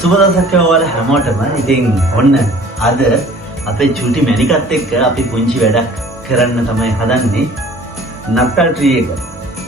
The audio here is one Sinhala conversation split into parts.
සුබ දවසක් ඔයාලා හැමෝටම. ඉතින් ඔන්න අද අපේ චූටි මැනිකත් එක්ක අපි පුංචි වැඩක් කරන්න තමයි හදන්නේ. නත්තල් ට්‍රී එක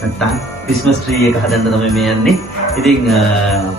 නැත්තම් ක්‍රිස්මස් ට්‍රී එක හදන්න තමයි මේ යන්නේ. ඉතින්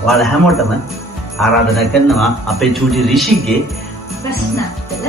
ඔයාලා හැමෝටම ආරාධනා කරනවා අපේ චූටි රිෂිගේ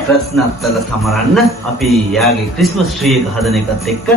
ප්‍රශ්නත්තල සමරන්න අපි යාගේ ක්‍රිස්මස් ට්‍රී එක හදන එකත් එක්ක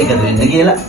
එකතු වෙන්න කියලා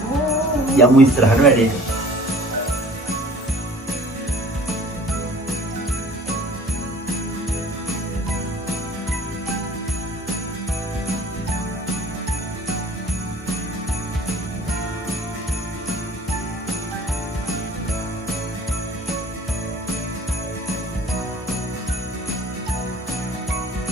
යමු ඉස්සරහට වැඩේට.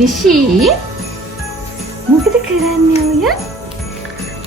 රිෂි මොකද කරන්නේ ඔය?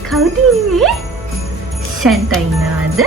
කවුද ඉන්නේ? සැන්ටා ඉන්නවද?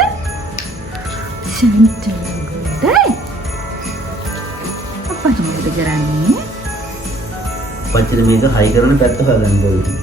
සැන්ටා ගොඩයි. අප්පච්චි මොකද කරන්නේ? පච්චිට මේක හයි කරන පැත්ත හොයගන්න ඕනේ.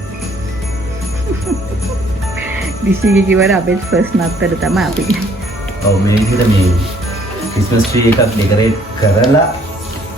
රිෂිගේ කිව්වට අපේ ෆස්ට් නත්තර තමයි අපි. ඔව් මේ විදිහට මේ ක්‍රිස්මස් ට්‍රී එකක් ඩෙකරේට් කරලා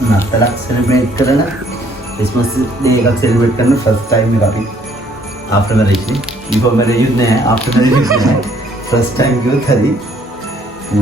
නත්තලක් සෙලිබ්‍රේට් කරලා Christmas day එකක් celebrate කරන first time එක අපි after marriage නේ. before marriage නෑ after marriage නෑ. first time කිව්වොත් හරි.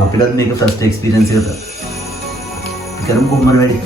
අපිටත් මේක first experience එක තමයි. කරමු කොහොමද වැඩි?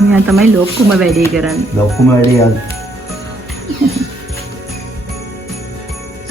මම තමයි ලොකුම වැඩේ කරන්නේ. ලොකුම වැඩේ අද.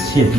shit.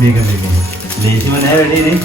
මේක ලේසිම නෑ වැඩේ නේ.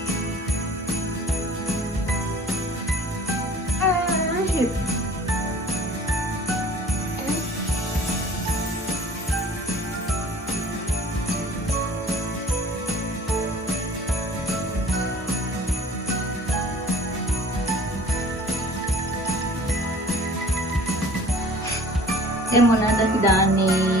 දැන් මොනවද අපි දාන්නේ?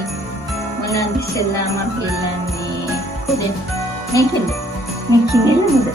මොනවද ඉස්සෙල්ලාම අපි එල්ලන්නේ? කොහෙද? මේකෙන්ද? මේකෙන් එල්ලමුද?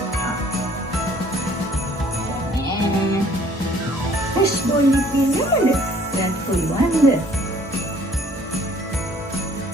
Push boleh pilih dan puluhan deh.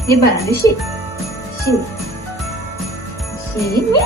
Dia barang dia sih, ni. Ini.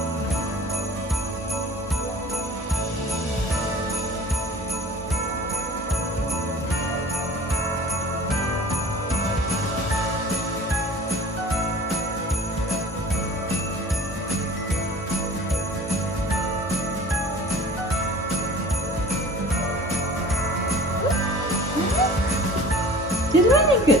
Jadi mana ke?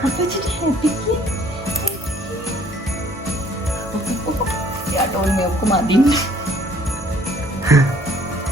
Apa jadi happy ke? Ya dong, aku madin.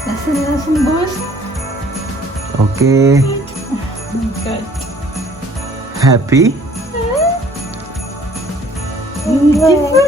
Langsung bos. Okay. God. Happy? Beautiful.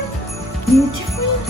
Beautiful.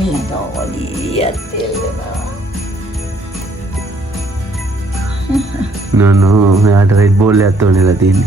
Iya dong, lihat dia. No, ada Red Bull atau ni latih ni.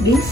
Bis.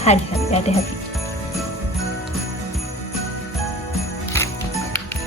Hari ada happy.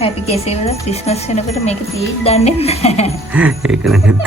Happy कैसे बता क्रिसमस වෙනකොට මේක පීඩ් දන්නේ නැහැ. ඒක නේද?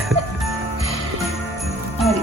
හරි.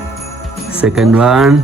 Second one.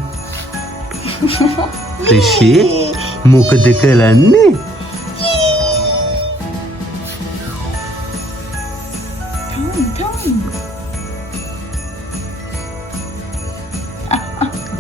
Rishi මොකද කරන්නේ?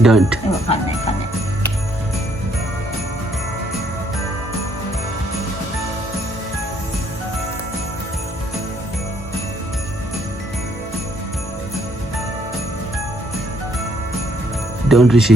Don't. කන්නේ. Don't Rishi.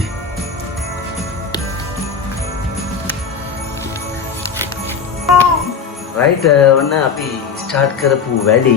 Right, ඔන්න අපි ස්ටාර්ට් කරපු වැඩි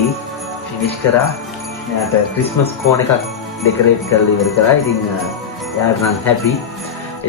ෆිනිෂ් කරා. එයාට ක්‍රිස්මස් කෝන් එකක් ඩෙකොරේට් කරලා ඉවර කරා. ඉතින් එයාට නම් හැපි.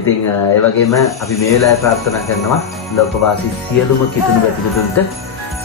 ඉතින් ඒ වගේම අපි මේ වෙලාවේ ප්‍රාර්ථනා කරනවා ලෝකවාසී සියලුම කිතුණු වැටිතුන්ට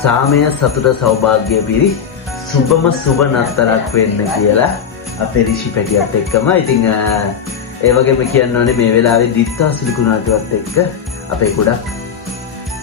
සාමය සතුට සෞභාග්‍ය පිරි සුබම සුබ නත්තරක් වෙන්න කියලා. අපේ ඍෂි පැටියත් එක්කම. ඉතින් ඒ වගේම කියන්න ඕනේ මේ වෙලාවේ දිත්තා සිලිකුණාටුවත් එක්ක අපේ ගොඩක්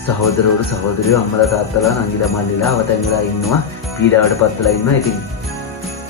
සහෝදරවරු සහෝදරියෝ අම්මලා තාත්තලා නංගිලා මල්ලිලා අවතන් වෙලා ඉන්නවා. පීඩාවට පත් වෙලා ඉන්නවා. ඉතින්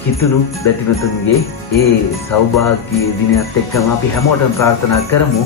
කිතුණු බැතිමතුන්ගේ ඒ සෞභාග්‍යයේ දිනයත් එක්කම අපි හැමෝටම ප්‍රාර්ථනා කරමු.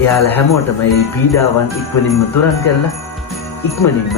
එයාලා හැමෝටම මේ පීඩාවන් ඉක්මනින්ම තුරන් කරලා ඉක්මනින්ම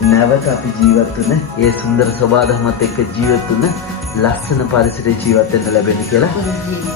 නැවත අපි ජීවත් වෙන ඒ සුන්දර සබාධමත් එක්ක ජීවත් වෙන ලස්සන පරිසරයේ ජීවත් වෙන්න ලැබෙන්න කියලා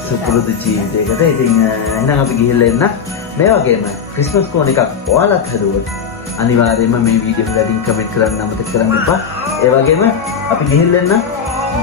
සුපුරුදු ජීවිතයකට. ඉතින් එහෙනම් අපි ගිහිල්ලා එන්න. මේ වගේම ක්‍රිස්මස් කෝන් එකක් ඔයාලත් හදුවොත් අනිවාර්යයෙන්ම මේ වීඩියෝ එක ගැටින් කමෙන්ට් කරන්න අමතක කරන්න එපා. ඒ වගේම අපි ගිහිල්ලා එන්න.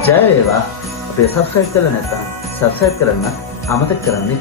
ජය වේවා. අපේ සබ්ස්ක්‍රයිබ් කරලා නැත්නම් සබ්ස්ක්‍රයිබ් කරන්න අමතක කරන්න.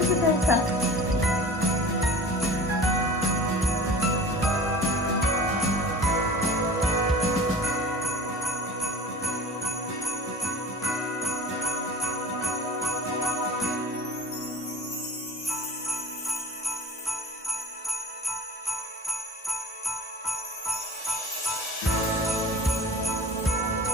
Sudah